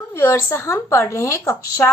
Viewers, हम पढ़ रहे हैं कक्षा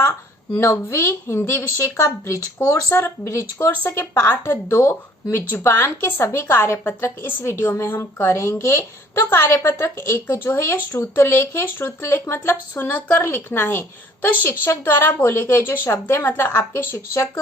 9वीं हिंदी विषय का ब्रिज कोर्स और ब्रिज कोर्स के पाठ 2 मिजबान के सभी कार्यपत्रक इस वीडियो में हम करेंगे। तो कार्यपत्रक 1 जो है यह श्रुतलेख है। श्रुतलेख मतलब सुनकर लिखना है। तो शिक्षक द्वारा बोले गए जो शब्द है, मतलब आपके शिक्षक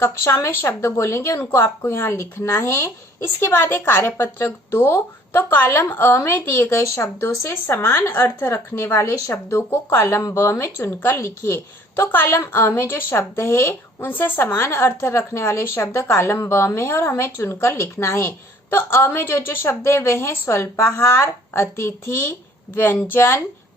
कक्षा में शब्द बोलेंगे उनको आपको यहाँ लिखना है। इसके बाद है कार्यपत्रक 2। तो कॉलम अ में दिए गए शब्दों से समान अर्थ रखने वाले शब्दों को कॉलम ब में चुनकर लिखिए। तो कॉलम अ में जो शब्द है उनसे समान अर्थ रखने वाले शब्द कॉलम ब में है और हमें चुनकर लिखना है। तो अ में जो शब्द है वे हैं स्वल्पाहार, अतिथि, व्यंजन,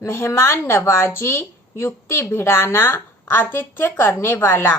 मेहमान नवाजी, युक्ति भिड़ाना, आतिथ्य करने वाला।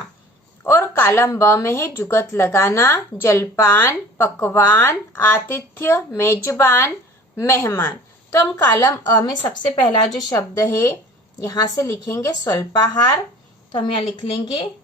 और कॉलम ब में है जुगत लगाना, जलपान, पकवान, आतिथ्य, मेजबान, मेहमान। तो हम कॉलम अ में सबसे पहला जो शब्द है यहाँ से लिखेंगे स्वल्पाहार। तो हम यहाँ लिख लेंगे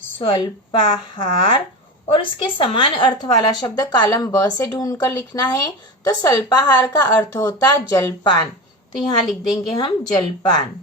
स्वल्पाहार और इसके समान अर्थ वाला शब्द कॉलम ब से ढूंढकर लिखना है। तो स्वल्पाहार का अर्थ होता है जलपान, तो यहाँ लिख देंगे हम जलपान।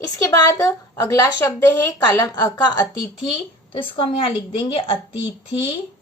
इसके बाद अगला शब्द है कॉलम अ का अतिथि। तो इसको हम यहाँ लिख देंगे अतिथि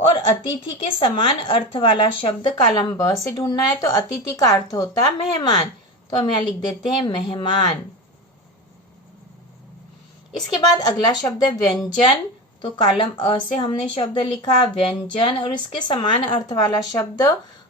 और अतिथि के समान अर्थ वाला शब्द कॉलम ब से ढूंढना है। तो अतिथि का अर्थ होता है मेहमान, तो हम यहाँ लिख देते हैं मेहमान। इसके बाद अगला शब्द है व्यंजन। तो कॉलम अ से हमने शब्द लिखा व्यंजन और इसके समान अर्थ वाला शब्द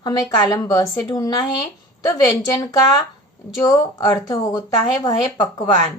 हमें कॉलम ब से ढूंढना है। तो व्यंजन का जो अर्थ होता है वह है पकवान,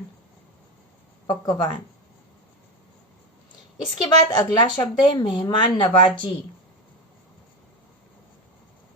पकवान। इसके बाद अगला शब्द है मेहमान नवाजी,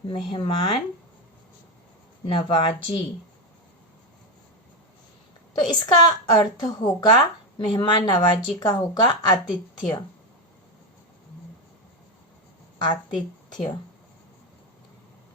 मेहमान नवाजी। तो इसका अर्थ होगा मेहमान नवाजी का होगा आतिथ्य, आतिथ्य।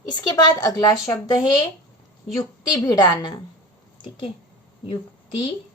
इसके बाद अगला शब्द है युक्ति भिड़ाना, ठीक है, युक्ति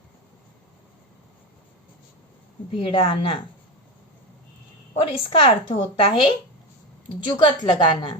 भिड़ाना और इसका अर्थ होता है जुगत लगाना,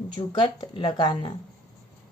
जुगत लगाना।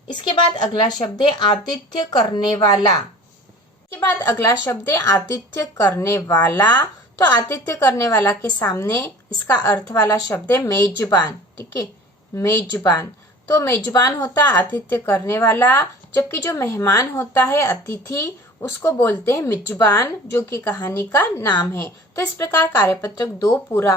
इसके बाद अगला शब्द है आतिथ्य करने वाला। इसके बाद अगला शब्द है आतिथ्य करने वाला। तो आतिथ्य करने वाला के सामने इसका अर्थ वाला शब्द है मेजबान, ठीक है, मेजबान। तो मेजबान होता है आतिथ्य करने वाला, जबकि जो मेहमान होता है अतिथि उसको बोलते हैं मिजबान, जो कि कहानी का नाम है। तो इस प्रकार कार्यपत्रक 2 पूरा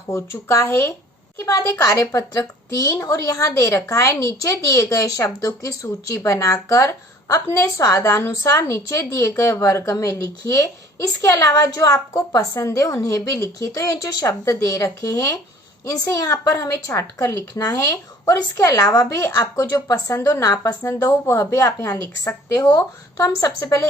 हो चुका है। इसके बाद है कार्यपत्रक 3 और यहाँ दे रखा है नीचे दिए गए शब्दों की सूची बनाकर अपने स्वादानुसार नीचे दिए गए वर्ग में लिखिए। इसके अलावा जो आपको पसंद है उन्हें भी लिखिए। तो ये जो शब्द दे रखे हैं इनसे यहाँ पर हमें छाट कर लिखना है और इसके अलावा भी आपको जो पसंद हो नापसंद हो वह भी आप यहाँ लिख सकते हो। तो हम सबसे पहले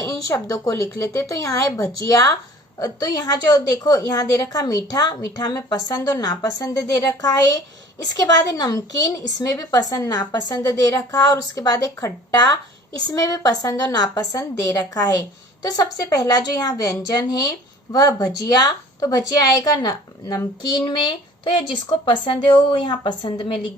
इन शब्दों को लिख लेते। तो यहाँ है भजिया। तो यहाँ जो देखो यहाँ दे रखा मीठा, मीठा में पसंद और नापसंद दे रखा है। इसके बाद है नमकीन, इसमें भी पसंद नापसंद दे रखा। और उसके बाद है खट्टा, इसमें भी पसंद और नापसंद दे रखा है। तो सबसे पहला जो यहाँ व्यंजन है वह भजिया। तो भजिया आएगा नमकीन में। तो ये जिसको पसंद है वो यहाँ पसंद में लिख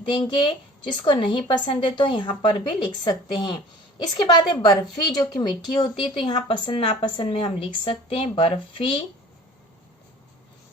देंगे, जिसको नहीं पसंद है तो यहाँ पर भी लिख सकते हैं। इसके बाद है बर्फी, जो कि मीठी होती है। तो यहाँ पसंद नापसंद में हम लिख सकते हैं बर्फी।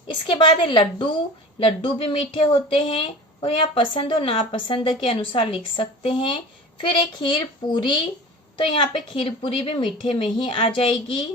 इसके बाद है लड्डू, लड्डू भी मीठे होते हैं और यहाँ पसंद और नापसंद के अनुसार लिख सकते हैं। फिर एक खीर पूरी, तो यहाँ पे खीर पूरी भी मीठे में ही आ जाएगी,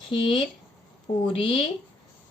खीर पूरी।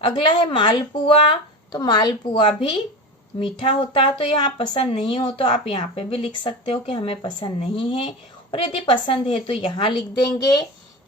अगला है मालपुआ। तो मालपुआ भी मीठा होता है। तो यहाँ पसंद नहीं हो तो आप यहाँ पे भी लिख सकते हो कि हमें पसंद नहीं है, और यदि पसंद है तो यहाँ लिख देंगे।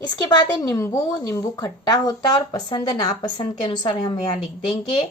इसके बाद है नींबू, नींबू खट्टा होता है और पसंद नापसंद के अनुसार हम यहाँ लिख देंगे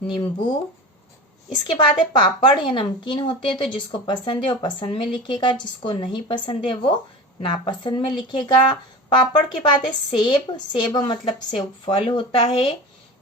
नींबू। इसके बाद है पापड़, या नमकीन होते हैं। तो जिसको पसंद है वो पसंद में लिखेगा, जिसको नहीं पसंद है वो नापसंद में लिखेगा। पापड़ के बाद है सेब, सेब मतलब सेब फल होता है।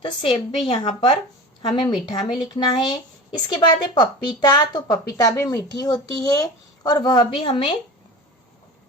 तो सेब भी यहाँ पर हमें मीठा में लिखना है। इसके बाद है पपीता। तो पपीता भी मीठी होती है और वह भी हमें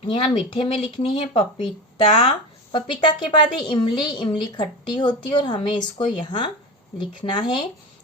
यहाँ मीठे में लिखनी है, पपीता। पपीता के बाद है इमली, इमली खट्टी होती है और हमें इसको यहाँ लिखना है।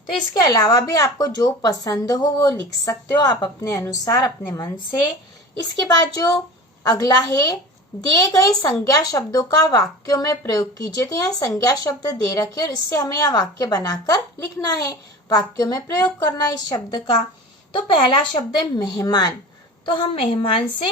तो इसके अलावा भी आपको जो पसंद हो वो लिख सकते हो आप अपने अनुसार, अपने मन से। इसके बाद जो अगला है, दिए गए संज्ञा शब्दों का वाक्यों में प्रयोग कीजिए। तो यहाँ संज्ञा शब्द दे रखे और इससे हमें यहाँ वाक्य बनाकर लिखना है, वाक्यों में प्रयोग करना है इस शब्द का। तो पहला शब्द है मेहमान। तो हम मेहमान से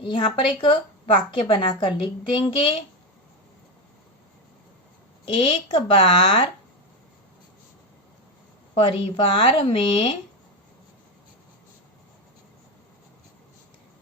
यहाँ पर एक वाक्य बनाकर लिख देंगे। एक बार परिवार में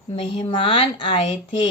मेहमान आए थे।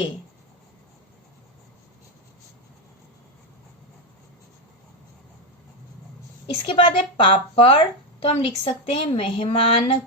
इसके बाद है पापड़। तो हम लिख सकते हैं मेहमान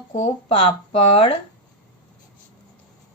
को पापड़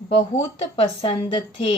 बहुत पसंद थे।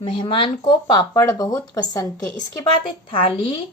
मेहमान को पापड़ बहुत पसंद थे। इसके बाद है थाली।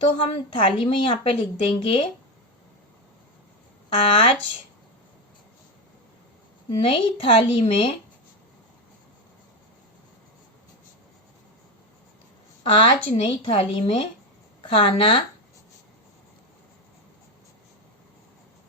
तो हम थाली में यहाँ पे लिख देंगे आज नई थाली में खाना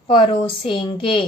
परोसेंगे।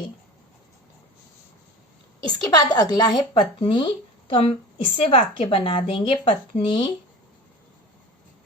इसके बाद अगला है पत्नी। तो हम इससे वाक्य बना देंगे, पत्नी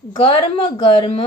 गर्म गर्म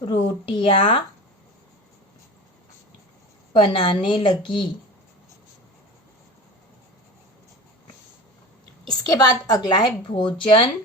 रोटियां बनाने लगी। इसके बाद अगला है भोजन।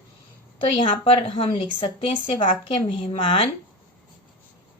तो यहाँ पर हम लिख सकते हैं इससे वाक्य, मेहमान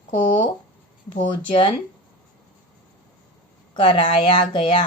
को भोजन कराया गया।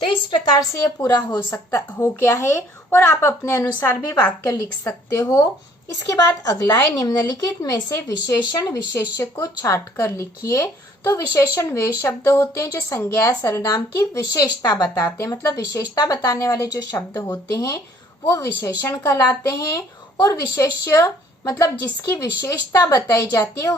तो इस प्रकार से ये पूरा हो गया है और आप अपने अनुसार भी वाक्य लिख सकते हो। इसके बाद अगला है निम्नलिखित में से विशेषण विशेष्य को छाट कर लिखिए। तो विशेषण वे शब्द होते हैं जो संज्ञा या सर्वनाम की विशेषता बताते हैं, मतलब विशेषता बताने वाले जो शब्द होते हैं वो विशेषण कहलाते हैं। और विशेष्य मतलब जिसकी विशेषता बताई जाती है वो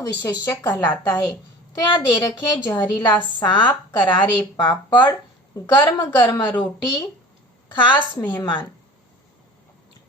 विशेष्य कहलाता है। तो यहाँ दे रखे हैं जहरीला सांप, करारे पापड़, गर्म गर्म रोटी, खास मेहमान।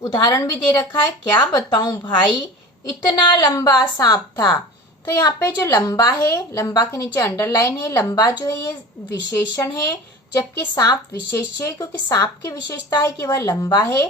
उदाहरण भी दे रखा है, क्या बताऊं भाई इतना लंबा सांप था। तो यहाँ पे जो लंबा है, लंबा के नीचे अंडरलाइन है, लंबा जो है ये विशेषण है, जबकि सांप विशेष्य है, क्योंकि सांप की विशेषता है कि वह लंबा है।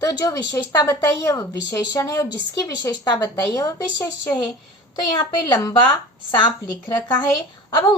तो जो विशेषता बताई है वह विशेषण है और जिसकी विशेषता बताई है वह विशेष्य है। तो यहाँ पे लंबा सांप लिख रखा है। अब हम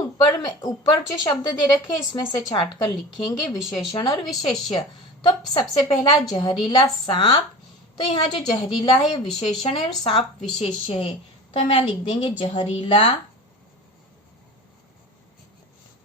ऊपर जो शब्द दे रखे हैं इसमें से छाट कर लिखेंगे विशेषण और विशेष्य। तो सबसे पहला जहरीला सांप। तो यहाँ जो जहरीला है विशेषण है और सांप विशेष्य है। तो हम यहाँ लिख देंगे जहरीला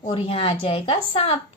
और यहाँ आ जाएगा सांप।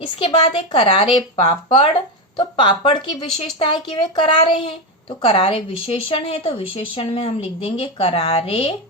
इसके बाद है करारे पापड़। तो पापड़ की विशेषता है कि वे करारे हैं, तो करारे विशेषण है, तो विशेषण में हम लिख देंगे करारे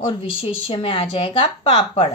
और विशेष्य में आ जाएगा पापड़।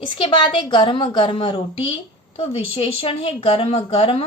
इसके बाद है गर्म गर्म रोटी। तो विशेषण है गर्म गर्म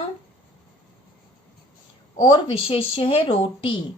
और विशेष्य है रोटी।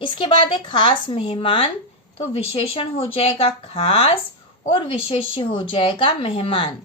इसके बाद है खास मेहमान। तो विशेषण हो जाएगा खास और विशेष्य हो जाएगा मेहमान।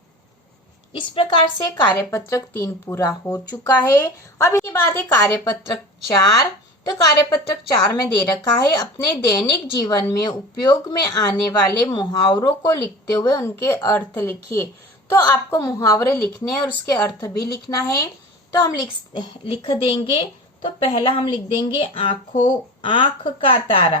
इस प्रकार से कार्यपत्रक 3 पूरा हो चुका है। अब इसके बाद है कार्यपत्रक 4। तो कार्यपत्रक 4 में दे रखा है अपने दैनिक जीवन में उपयोग में आने वाले मुहावरों को लिखते हुए उनके अर्थ लिखिए। तो आपको मुहावरे लिखने और उसके अर्थ भी लिखना है। तो हम लिख देंगे। तो पहला हम लिख देंगे आंख का तारा।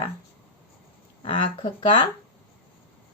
आंख का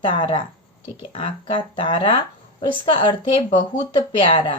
तारा, ठीक है, आंख का तारा और इसका अर्थ है बहुत प्यारा,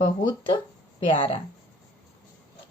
बहुत प्यारा।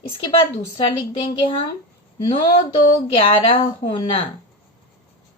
इसके बाद दूसरा लिख देंगे हम 9 2 11 होना।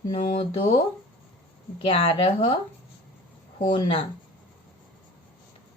9 2 11 होना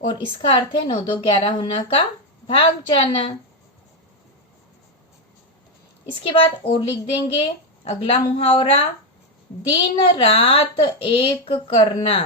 और इसका अर्थ है 9 2 11 होना का भाग जाना। इसके बाद और लिख देंगे अगला मुहावरा दिन रात एक करना।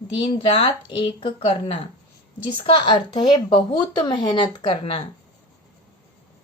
दिन रात एक करना जिसका अर्थ है बहुत मेहनत करना,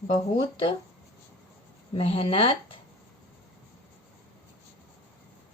बहुत मेहनत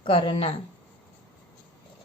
करना।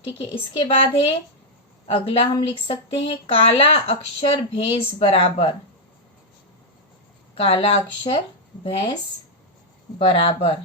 ठीक है, इसके बाद है अगला हम लिख सकते हैं काला अक्षर भैंस बराबर। काला अक्षर भैंस बराबर,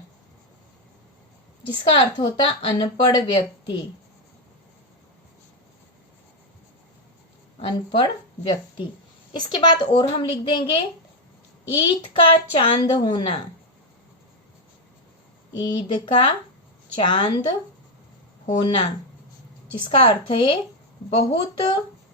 जिसका अर्थ होता है अनपढ़ व्यक्ति। अनपढ़ व्यक्ति। इसके बाद और हम लिख देंगे ईद का चांद होना। ईद का चांद होना, जिसका अर्थ है बहुत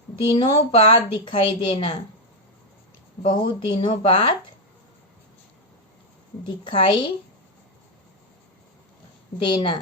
दिनों बाद दिखाई देना। बहुत दिनों बाद दिखाई देना।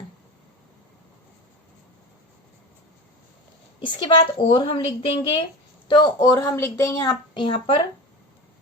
इसके बाद और हम लिख देंगे, तो और हम लिख देंगे यहाँ पर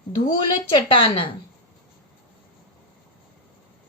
धूल चटाना।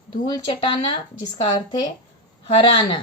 धूल चटाना, जिसका अर्थ है हराना।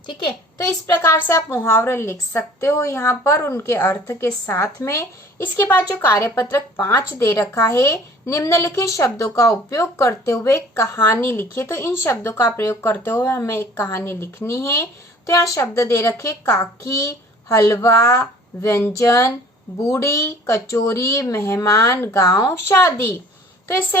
ठीक है, तो इस प्रकार से आप मुहावरे लिख सकते हो यहाँ पर उनके अर्थ के साथ में। इसके बाद जो कार्यपत्रक 5 दे रखा है, निम्नलिखित शब्दों का उपयोग करते हुए कहानी लिखिए। तो इन शब्दों का प्रयोग करते हुए हमें एक कहानी लिखनी है। तो यहाँ शब्द दे रखे काकी, हलवा, व्यंजन, बूढ़ी, कचौरी, मेहमान, गांव, शादी। तो इससे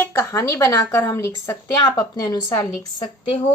एक कहानी बनाकर हम लिख सकते हैं। आप अपने अनुसार लिख सकते हो।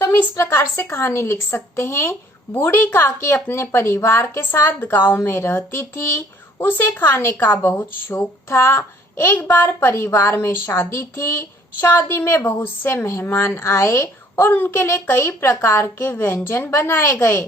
तो हम इस प्रकार से कहानी लिख सकते हैं। बूढ़ी काकी अपने परिवार के साथ गांव में रहती थी। उसे खाने का बहुत शौक था। एक बार परिवार में शादी थी। शादी में बहुत से मेहमान आए और उनके लिए कई प्रकार के व्यंजन बनाए गए,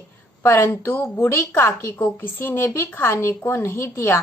परंतु बूढ़ी काकी को किसी ने भी खाने को नहीं दिया।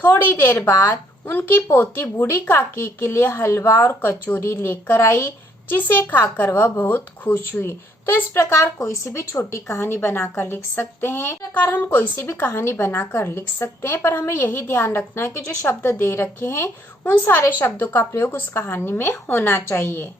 थोड़ी देर बाद उनकी पोती बूढ़ी काकी के लिए हलवा और कचौरी लेकर आई, जिसे खाकर वह बहुत खुश हुई। तो इस प्रकार कोई सी भी छोटी कहानी बनाकर लिख सकते हैं। इस प्रकार हम कोई सी भी कहानी बनाकर लिख सकते हैं, पर हमें यही ध्यान रखना है कि जो शब्द दे रखे हैं उन सारे शब्दों का प्रयोग उस कहानी में होना चाहिए।